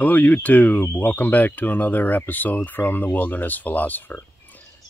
Hello YouTube, welcome back to another episode from the Wilderness Philosopher.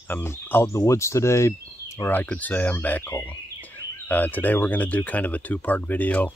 I'm out in the woods today, or I could say I'm back home. Today we're going to do kind of a two-part video.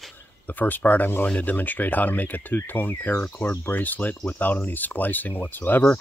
The first part I'm going to demonstrate how to make a two-tone paracord bracelet without any splicing whatsoever.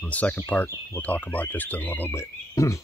And the second part we'll talk about just a little bit.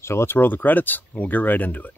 So let's roll the credits and we'll get right into it.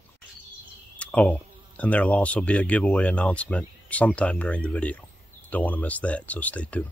Oh, and there'll also be a giveaway announcement sometime during the video. Don't want to miss that, so stay tuned.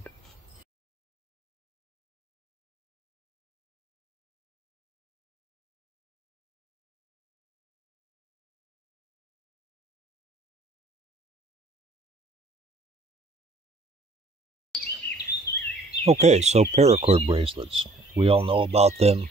Okay, so paracord bracelets. We all know about them.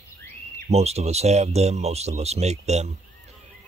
Most of us have them. Most of us make them.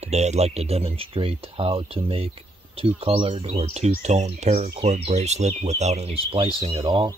Today I'd like to demonstrate how to make two-colored or two-tone paracord bracelet without any splicing at all.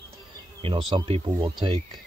You know, some people will take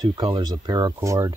two colors of paracord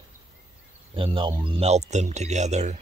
and they'll melt them together,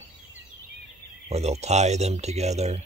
or they'll tie them together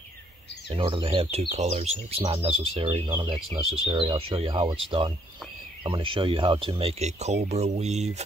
in order to have two colors. It's not necessary. None of that's necessary. I'll show you how it's done. I'm going to show you how to make a Cobra Weave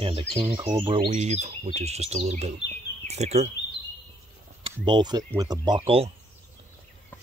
and a King Cobra Weave, which is just a little bit thicker. Both with a buckle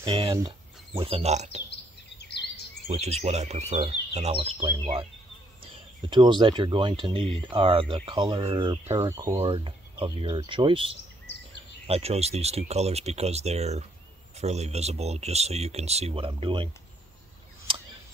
and with a knot, which is what I prefer, and I'll explain why. The tools that you're going to need are the color paracord of your choice. I chose these two colors because they're fairly visible, just so you can see what I'm doing.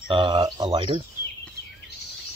A lighter,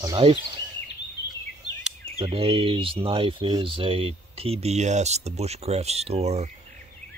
a knife. Today's knife is a TBS, the Bushcraft store,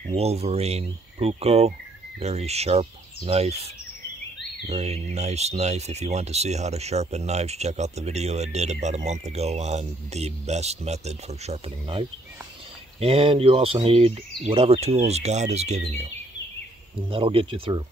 Wolverine Puukko. Very sharp knife, very nice knife. If you want to see how to sharpen knives, check out the video I did about a month ago on the best method for sharpening knives. And you also need whatever tools God has given you, and that'll get you through.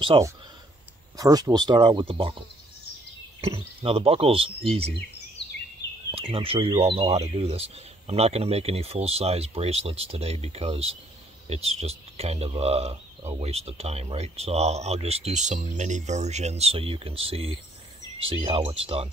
So first we'll start out with the buckle. Now the buckle's easy, and I'm sure you all know how to do this. I'm not going to make any full-size bracelets today because it's just kind of a waste of time, right? So I'll just do some mini versions so you can see how it's done.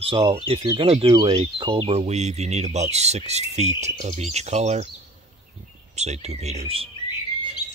So if you're going to do a Cobra Weave, you need about 6 feet of each color, say 2 meters.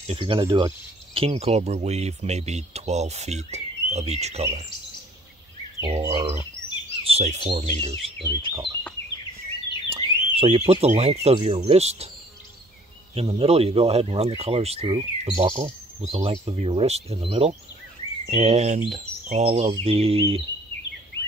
If you're going to do a King Cobra Weave, maybe 12 feet of each color, or say 4 meters of each color. So you put the length of your wrist in the middle. You go ahead and run the colors through the buckle with the length of your wrist in the middle, and all of the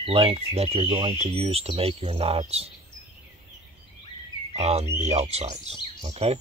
length that you're going to use to make your knots on the outsides. Okay,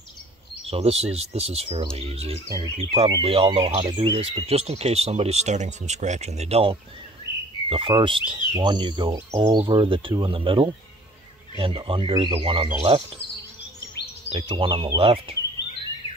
so this is fairly easy, and you probably all know how to do this, but just in case somebody's starting from scratch and they don't, the first one you go over the two in the middle and under the one on the left. Take the one on the left,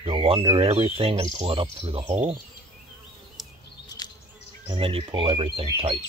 go under everything and pull it up through the hole, and then you pull everything tight.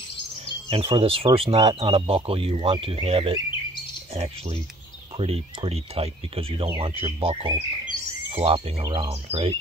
And for this first knot on a buckle, you want to have it actually pretty tight, because you don't want your buckle flopping around, right?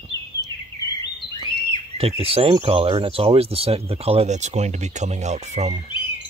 Take the same color, and it's always the color that's going to be coming out from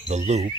the loop,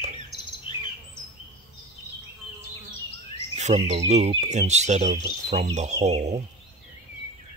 instead of from the hole.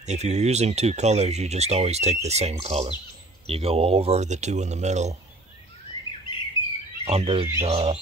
If you're using two colors, you just always take the same color. You go over the two in the middle, under the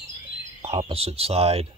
opposite side,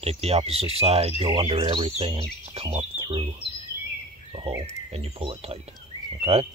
take the opposite side, go under everything, and come up through the hole, and you pull it tight. Okay?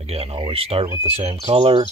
Again, always start with the same color.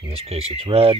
In this case, it's red.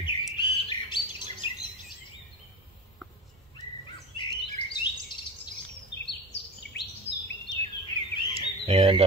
And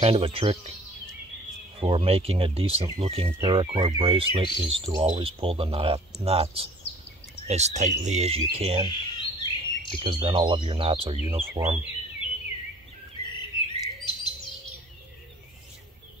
kind of a trick for making a decent looking paracord bracelet is to always pull the knots as tightly as you can, because then all of your knots are uniform.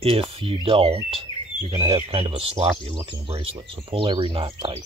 If you don't, you're going to have kind of a sloppy looking bracelet. So pull every knot tight.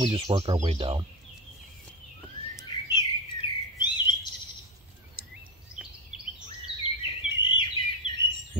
We just work our way down.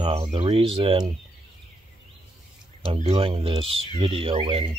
Now, the reason I'm doing this video in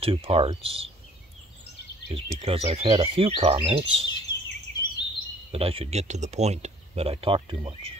2 parts is because I've had a few comments that I should get to the point, that I talk too much.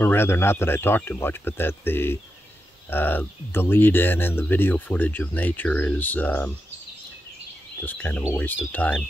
Or rather, not that I talk too much, but that the lead-in and the video footage of nature is just kind of a waste of time.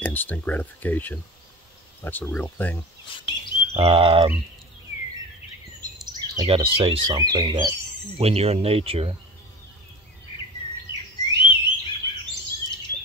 Instant gratification. That's a real thing. I gotta say something, that when you're in nature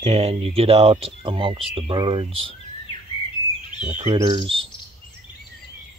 and you get out amongst the birds and the critters,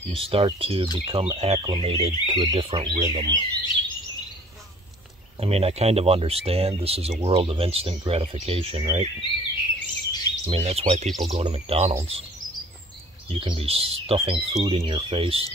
you start to become acclimated to a different rhythm. I mean, I kind of understand this is a world of instant gratification, right? I mean, that's why people go to McDonald's. You can be stuffing food in your face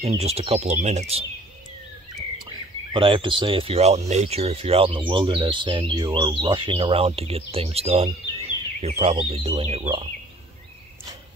in just a couple of minutes. But I have to say, if you're out in nature, if you're out in the wilderness and you are rushing around to get things done, you're probably doing it wrong.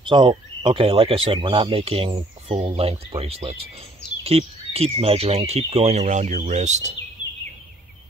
So, okay, like I said, we're not making full-length bracelets. Keep measuring, keep going around your wrist.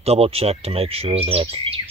Double check to make sure that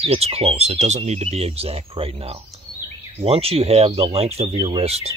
it's close. It doesn't need to be exact right now. Once you have the length of your wrist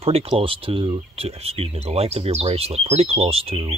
pretty close to the length of your bracelet pretty close to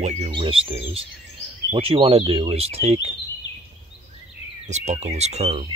what your wrist is, what you want to do is take, this buckle is curved,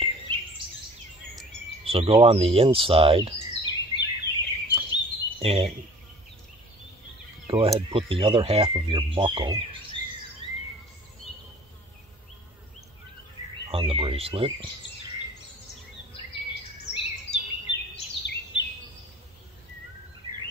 so go on the inside and go ahead and put the other half of your buckle on the bracelet.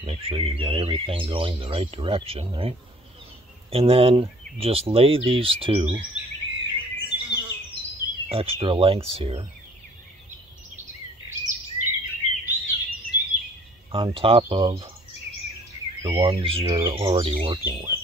Make sure you've got everything going the right direction, right? And then just lay these 2 extra lengths here on top of the ones you're already working with.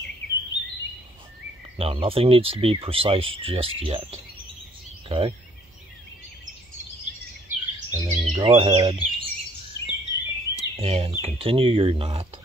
Now, nothing needs to be precise just yet, okay? And then you go ahead and continue your knot,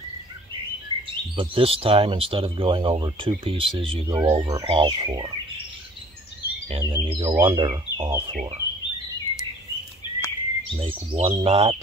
but this time, instead of going over 2 pieces, you go over all 4, and then you go under all 4. Make 1 knot,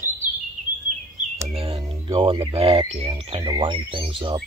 and then go in the back and kind of line things up.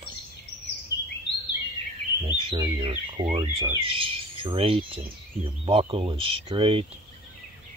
Make sure your cords are straight and your buckle is straight,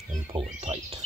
and pull it tight.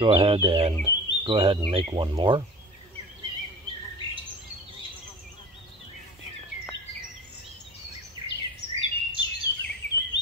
Go ahead and make 1 more.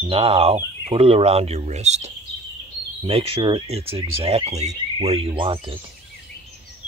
Now, put it around your wrist. Make sure it's exactly where you want it.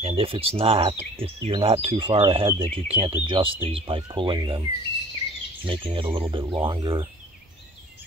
And if it's not, if you're not too far ahead that you can't adjust these by pulling them, making it a little bit longer,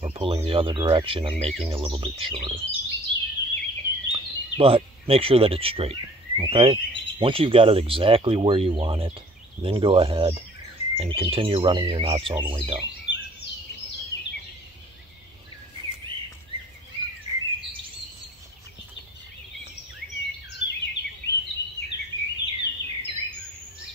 or pulling the other direction and making it a little bit shorter. But make sure that it's straight, okay? Once you've got it exactly where you want it, then go ahead and continue running your knots all the way down.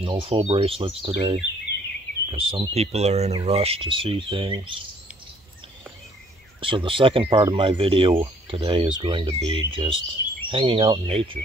No full bracelets today, because some people are in a rush to see things. So the second part of my video today is going to be just hanging out in nature.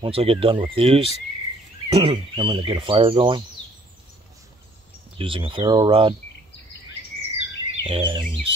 Once I get done with these, I'm going to get a fire going using a ferro rod and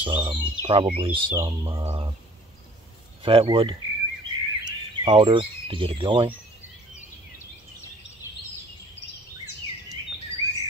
probably some fat wood powder to get it going.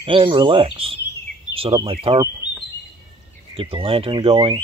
And relax. Set up my tarp, get the lantern going,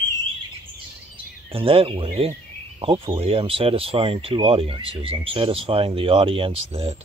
and that way, hopefully, I'm satisfying 2 audiences. I'm satisfying the audience that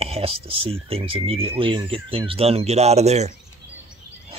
has to see things immediately and get things done and get out of there.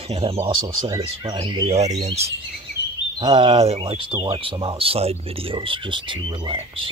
And I'm also satisfying the audience that likes to watch some outside videos just to relax.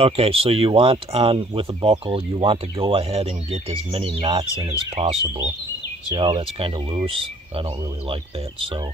Okay, so you want with a buckle, you want to go ahead and get as many knots in as possible. See how that's kind of loose? I don't really like that, so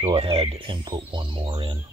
go ahead and put one more in.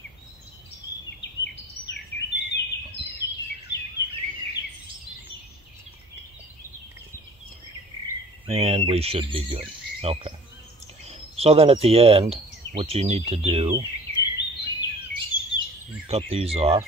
And we should be good. Okay. So then at the end, what you need to do, cut these off.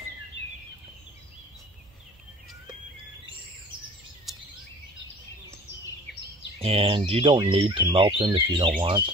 And you don't need to melt them if you don't want.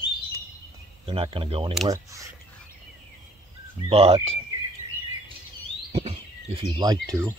They're not going to go anywhere. But if you'd like to,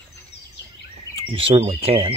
you certainly can.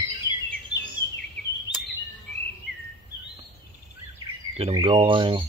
Get them going.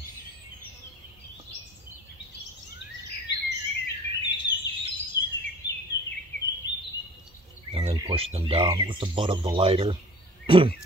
And then push them down with the butt of the lighter.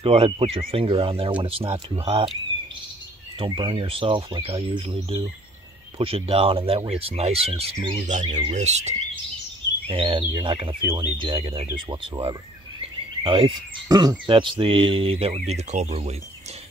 Go ahead and put your finger on there when it's not too hot. Don't burn yourself like I usually do. Push it down, and that way it's nice and smooth on your wrist, and you're not going to feel any jagged edges whatsoever. Now, if that would be the Cobra Weave.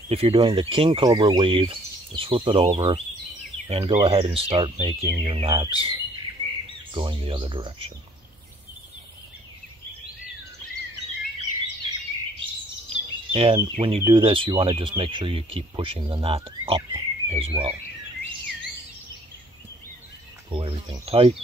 If you're doing the King Cobra Weave, just flip it over and go ahead and start making your knots going the other direction. And when you do this, you want to just make sure you keep pushing the knot up as well. Pull everything tight.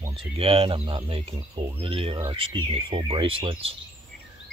Once again, I'm not making full full bracelets,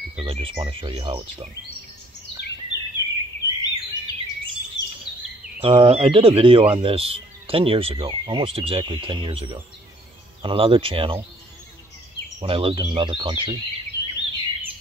because I just want to show you how it's done. I did a video on this 10 years ago, almost exactly 10 years ago, on another channel. When I lived in another country,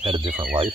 had a different life.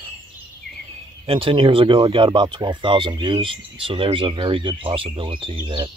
And 10 years ago, it got about 12,000 views. So there's a very good possibility that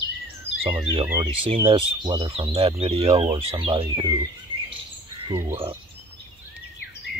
some of you have already seen this, whether from that video or somebody who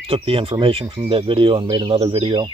took the information from that video and made another video.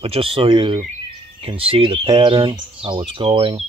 But just so you can see the pattern, how it's going.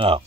Now,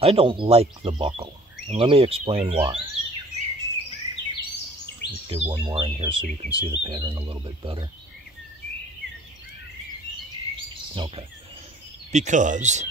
I don't like the buckle, and let me explain why. Let's get one more in here so you can see the pattern a little bit better. Okay. Because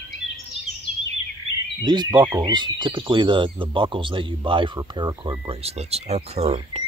these buckles, typically the buckles that you buy for paracord bracelets, are curved.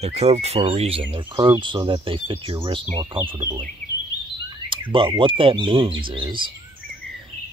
They're curved for a reason. They're curved so that they fit your wrist more comfortably. But what that means is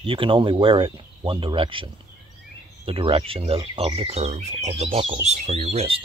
you can only wear it one direction, the direction of the curve of the buckles for your wrist.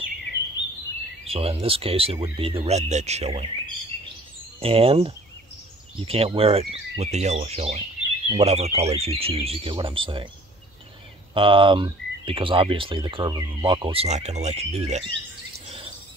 So in this case, it would be the red that's showing. And you can't wear it with the yellow showing. Whatever colors you choose, you get what I'm saying. Because obviously the curve of the buckle is not going to let you do that.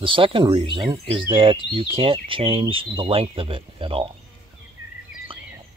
The second reason is that you can't change the length of it at all.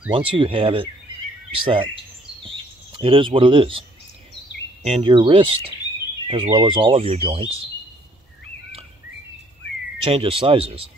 Once you have it set, it is what it is. And your wrist, as well as all of your joints, changes sizes.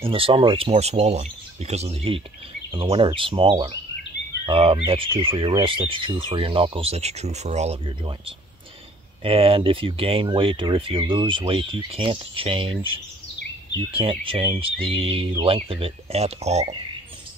In the summer, it's more swollen because of the heat. In the winter, it's smaller. That's true for your wrist, that's true for your knuckles, that's true for all of your joints. And if you gain weight or if you lose weight, you can't change the length of it at all.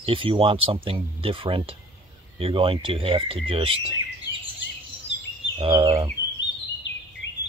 If you want something different, you're going to have to just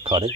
cut it,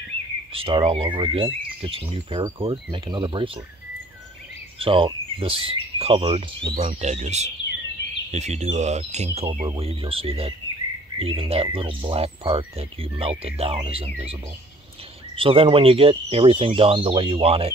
start all over again, get some new paracord, make another bracelet. So this covered the burnt edges. If you do a King Cobra Weave, you'll see that even that little black part that you melted down is invisible. So then when you get everything done the way you want it,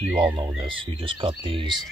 you all know this, you just cut these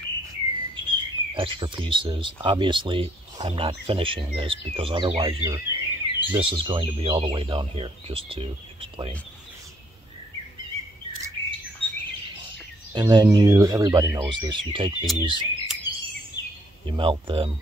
extra pieces. Obviously, I'm not finishing this because otherwise this is going to be all the way down here, just to explain. And then everybody knows this, you take these, you melt them,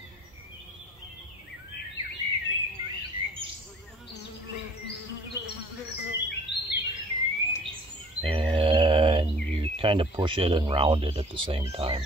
and you kind of push it and round it at the same time.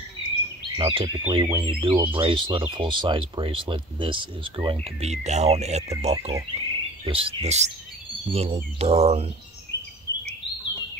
Now typically when you do a bracelet, a full-size bracelet, this is going to be down at the buckle. This little burn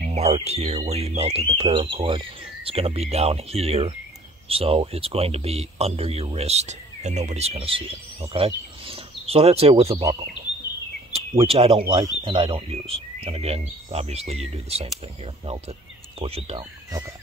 mark here where you melted the paracord, it's going to be down here, so it's going to be under your wrist and nobody's going to see it, okay? So that's it with the buckle, which I don't like and I don't use. And again, obviously you do the same thing here, melt it, push it down, okay.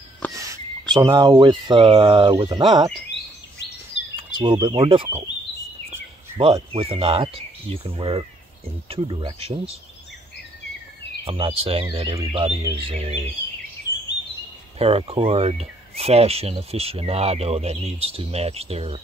So now with a knot, it's a little bit more difficult. But with a knot, you can wear it in two directions. I'm not saying that everybody is a paracord fashion aficionado that needs to match their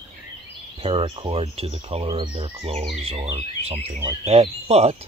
paracord to the color of their clothes or something like that, but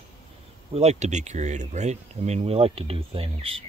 we like to be creative, right? I mean, we like to do things.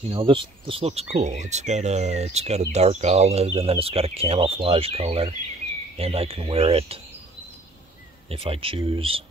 You know, this looks cool. It's got a dark olive, and then it's got a camouflage color, and I can wear it if I choose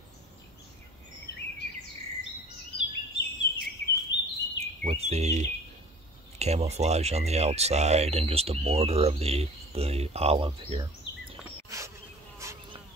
with the camouflage on the outside and just a border of the olive here.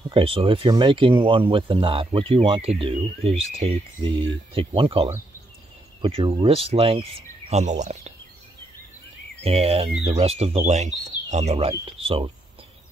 Okay, so if you're making one with a knot, what you want to do is take one color, put your wrist length on the left and the rest of the length on the right. So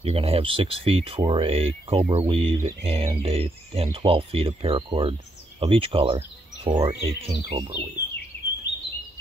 you're going to have 6 feet for a Cobra Weave and 12 feet of paracord of each color for a King Cobra Weave.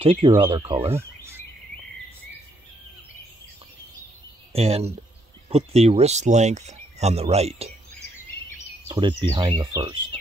Take your other color and put the wrist length on the right. Put it behind the first.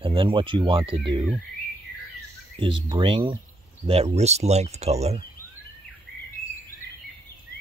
And then what you want to do is bring that wrist length color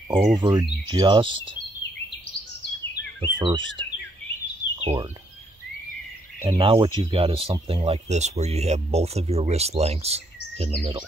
over just the first cord. And now what you've got is something like this where you have both of your wrist lengths in the middle.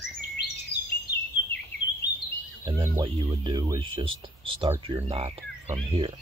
And then what you would do is just start your knot from here.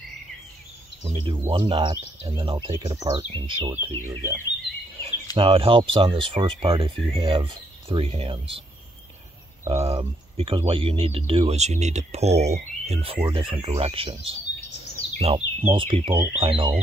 Let me do one knot and then I'll take it apart and show it to you again. Now it helps on this first part if you have 3 hands, because what you need to do is you need to pull in 4 different directions. Now most people I know,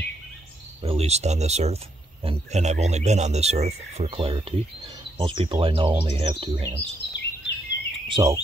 at least on this earth, and I've only been on this earth for clarity, most people I know only have 2 hands. So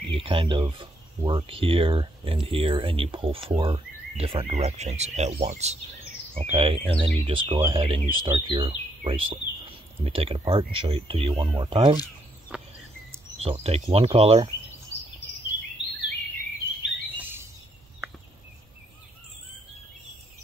you kind of work here and you pull 4 different directions at once. Okay, and then you just go ahead and you start your bracelet. Let me take it apart and show it to you one more time. So take one color,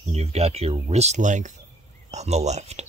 and you've got your wrist length on the left.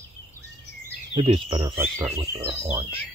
Maybe it's better if I start with the orange.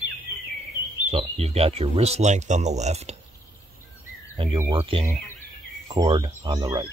So you've got your wrist length on the left and your working cord on the right.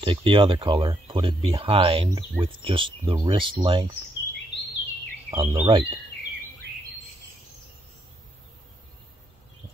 Take the other color, put it behind with just the wrist length on the right.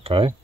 Okay?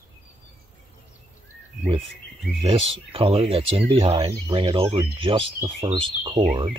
With this color that's in behind, bring it over just the first cord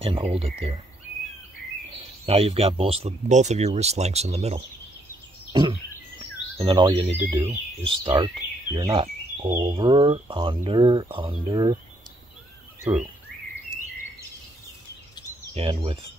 and hold it there. Now you've got both of your wrist lengths in the middle. And then all you need to do is start your knot. Over, under, through. And with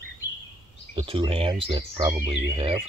the 2 hands that probably you have,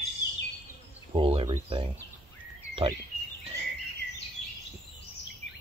pull everything tight.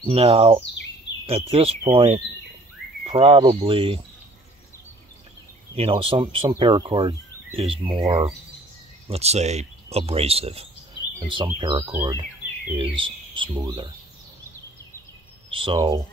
Now, at this point, probably, you know, some paracord is more, let's say, abrasive, and some paracord is smoother. So,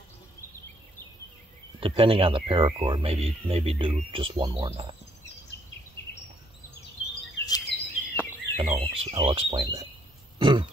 depending on the paracord, maybe do just one more knot. And I'll explain that.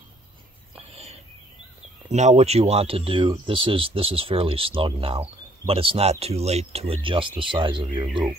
Now what you want to do, this is fairly snug now, but it's not too late to adjust the size of your loop.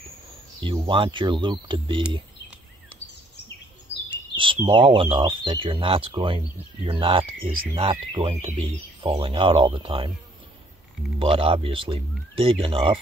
You want your loop to be small enough that your knot is not going to be falling out all the time, but obviously big enough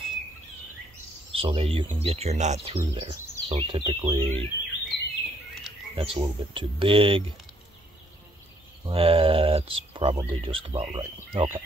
so that you can get your knot through there. So typically That's a little bit too big. That's probably just about right. Okay.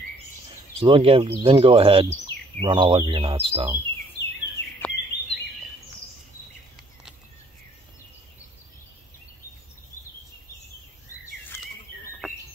So then go ahead, run all of your knots down.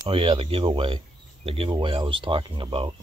Oh yeah, the giveaway I was talking about.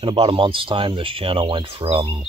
In about a month's time, this channel went from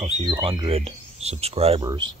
a few hundred subscribers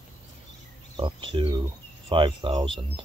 up to 5,000.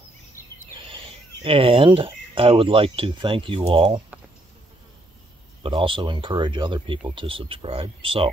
And I would like to thank you all, but also encourage other people to subscribe. So,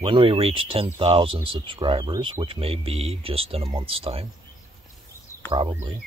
when we reach 10,000 subscribers, which may be just in a month's time, probably,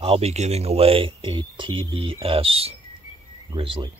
I'll be giving away a TBS Grizzly.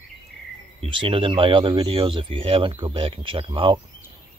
You've seen it in my other videos. If you haven't, go back and check them out.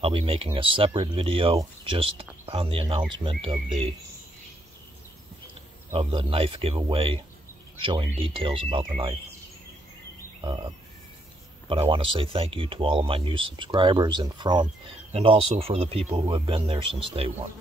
I'll be making a separate video just on the announcement of the knife giveaway, showing details about the knife. But I want to say thank you to all of my new subscribers and also for the people who have been there since day one.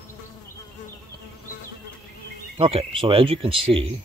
Okay, so as you can see,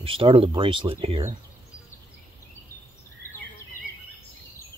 we started a bracelet here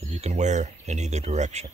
that you can wear in either direction.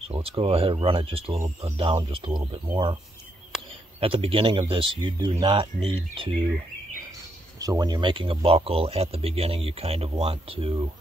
So let's go ahead and run it just a little down, just a little bit more. At the beginning of this, you do not need to, so when you're making a buckle, at the beginning you kind of want to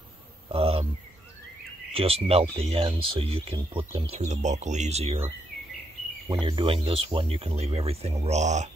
just melt the ends so you can put them through the buckle easier. When you're doing this one, you can leave everything raw.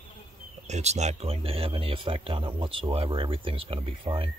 It's not going to have any effect on it whatsoever. Everything's going to be fine.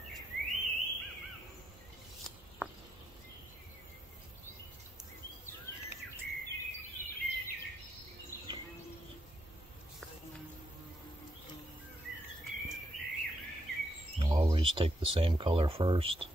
Always take the same color first.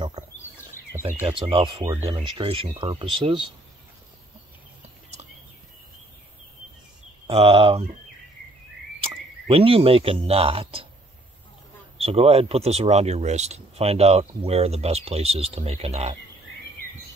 Okay, I think that's enough for demonstration purposes. When you make a knot, so go ahead and put this around your wrist, find out where the best place is to make a knot.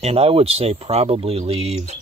And I would say probably leave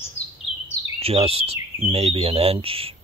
just maybe an inch,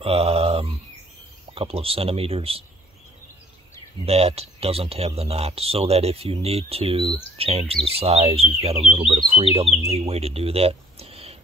a couple of centimeters that doesn't have the knot, so that if you need to change the size, you've got a little bit of freedom and leeway to do that.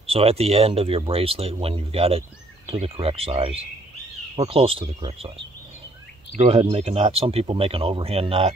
So at the end of your bracelet, when you've got it to the correct size, or close to the correct size, go ahead and make a knot. Some people make an overhand knot,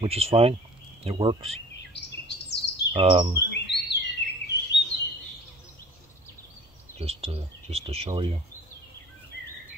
which is fine. It works. Just to show you,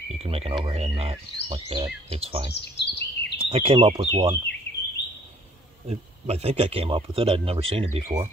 you can make an overhand knot like that. It's fine. I came up with one. I think I came up with it. I'd never seen it before.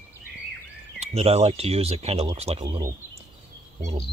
That I like to use. It kind of looks like a little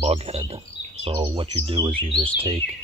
bug head. So what you do is you just take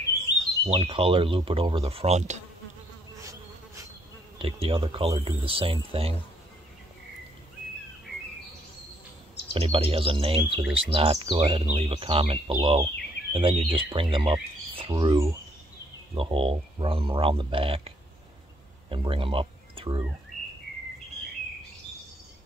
one color, loop it over the front. Take the other color, do the same thing. If anybody has a name for this knot, go ahead and leave a comment below. And then you just bring them up through the hole, run them around the back, and bring them up through.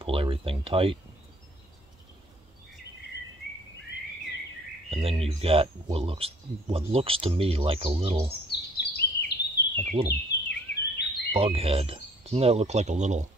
Pull everything tight. And then you've got what looks to me like a little bug head. Doesn't that look like a little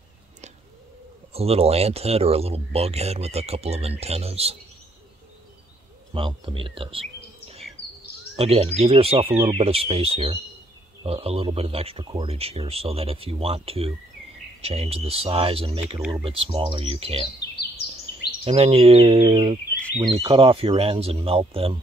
ant head or a little bug head with a couple of antennas? Well, to me it does. Again, give yourself a little bit of space here, a little bit of extra cordage here, so that if you want to change the size and make it a little bit smaller, you can. And then when you cut off your ends and melt them,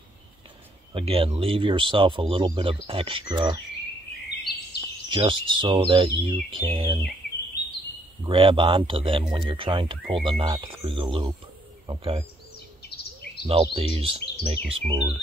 again, leave yourself a little bit of extra just so that you can grab onto them when you're trying to pull the knot through the loop, okay? Melt these, make them smooth.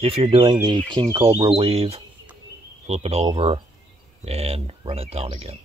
If you're doing the King Cobra Weave, flip it over and run it down again.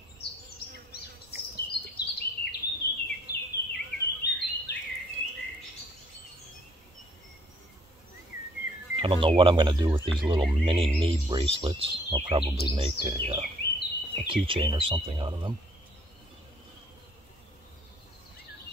I don't know what I'm going to do with these little mini me bracelets. I'll probably make a keychain or something out of them.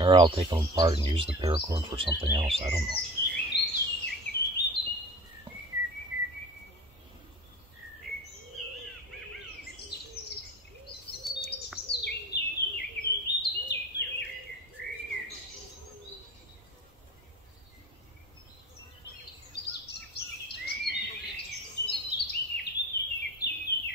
Or I'll take them apart and use the paracord for something else. I don't know.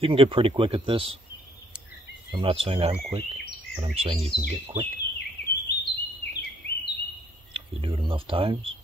You can get pretty quick at this. I'm not saying I'm quick, but I'm saying you can get quick if you do it enough times.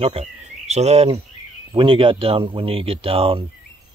Okay, so then when you get down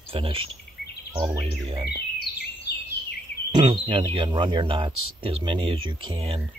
finished all the way to the end, and again, run your knots as many as you can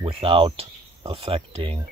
without affecting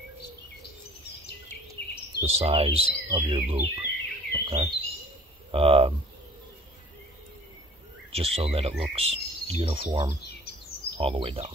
the size of your loop, okay? Just so that it looks uniform all the way down.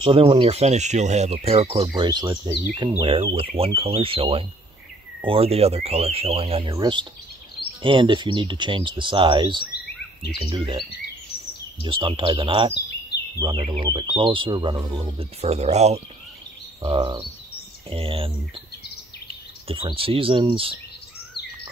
So then when you're finished, you'll have a paracord bracelet that you can wear with one color showing or the other color showing on your wrist. And if you need to change the size, you can do that. Just untie the knot, run it a little bit closer, run it a little bit further out, and different seasons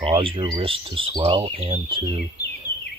cause your wrist to swell and to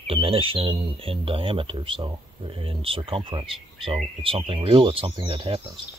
diminish in diameter, so in circumference. So it's something real, it's something that happens.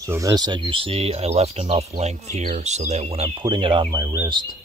So this, as you see, I left enough length here so that when I'm putting it on my wrist,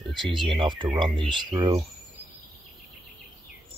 it's easy enough to run these through.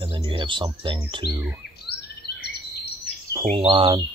And then you have something to pull on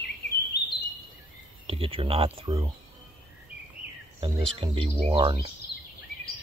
to get your knot through. And this can be worn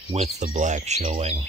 with the black showing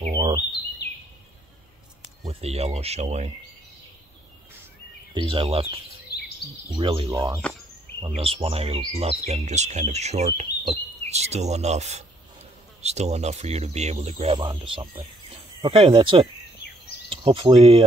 or with the yellow showing. These I left really long. On this one I left them just kind of short, but still enough for you to be able to grab onto something. Okay, and that's it. Hopefully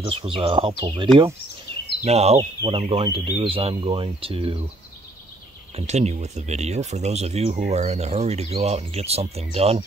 this was a helpful video. Now, what I'm going to do is I'm going to continue with the video. For those of you who are in a hurry to go out and get something done,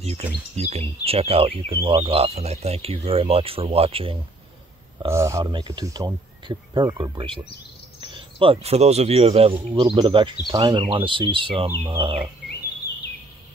you can check out, you can log off. And I thank you very much for watching how to make a two-tone paracord bracelet. But for those of you who have a little bit of extra time and want to see some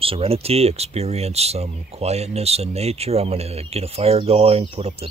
serenity, experience some quietness in nature, I'm going to get a fire going, put up the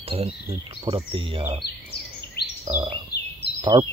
tarp,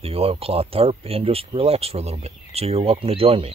the oilcloth tarp, and just relax for a little bit. So you're welcome to join me.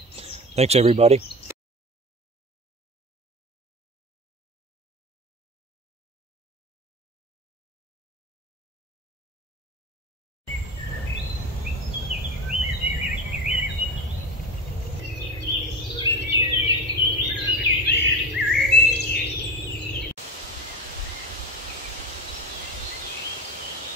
Thanks, everybody.